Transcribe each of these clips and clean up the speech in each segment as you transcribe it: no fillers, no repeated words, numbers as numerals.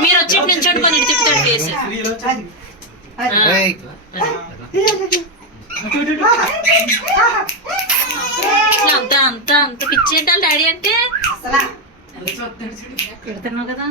మీరు వచ్చి నిల్చోండి కొన్ని తిప్పుతాడు ఫేస్. అంత అంత అంత పిచ్చి ఏంటాలి డాడీ అంటే పెడుతున్నావు కదా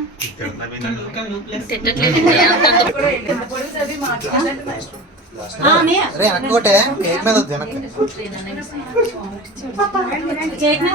అనుకోటే కేక్ మీద కేక్ మీద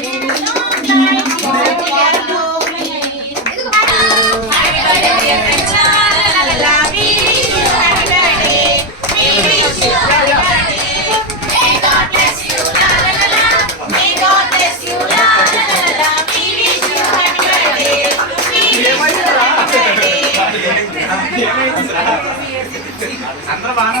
అందరూ బాగా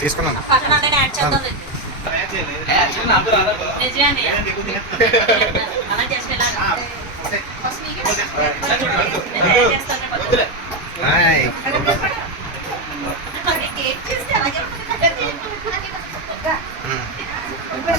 తీసుకున్నాను.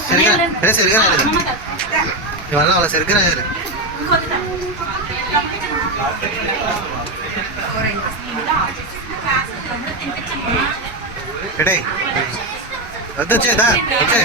సరిగ్గా రాలేదు ఇవాళ అలా సరిగ్గా రాలేదు. వద్దు వచ్చేదా వచ్చే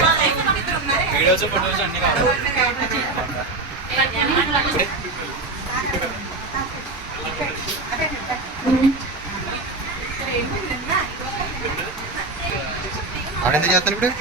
ఆడెందుకు చేస్తాను ఇప్పుడు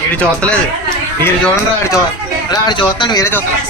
వీడు చూస్తలేదు. మీరు చూడండి ఆడి చూస్తాను వేరే చూస్తాను.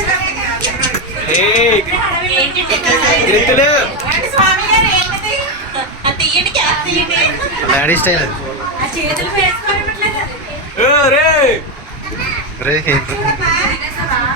డాడీ స్టైల్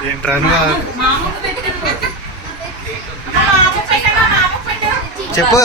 ఏంట్రా చెప్పు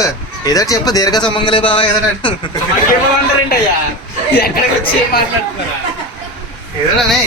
ఏదో చెప్పు దీర్ఘ సుమంగలే బాబా ఏదో ఏదోనే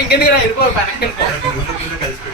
ఇంకెందుకు వెళ్ళిపో వెనక్కి వెళ్ళిపో.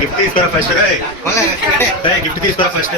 గిఫ్ట్ తీసుకోరా ఫస్ట్ గిఫ్ట్ తీసుకోరా ఫస్ట్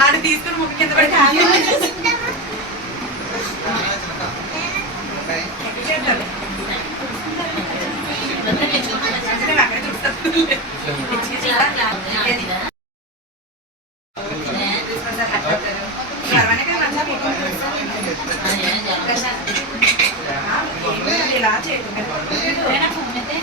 ఆడు తీసుకుని ముక్కు కింద పడి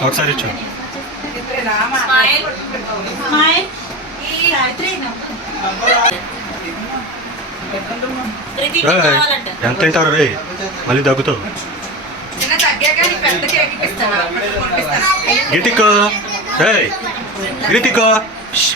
ఒకసారి ఇచ్చు. స్మైల్ స్మైల్ రితిక్ ఏయ్, కావాలంట. ఎంత తింటారు రే మళ్ళీ దగ్గుతావు. గిటికో ఏయ్ గిటికో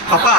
పాపా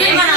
ఏమన్నా?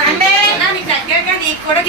అంటే నీకు దగ్గరగా నీకు కూడా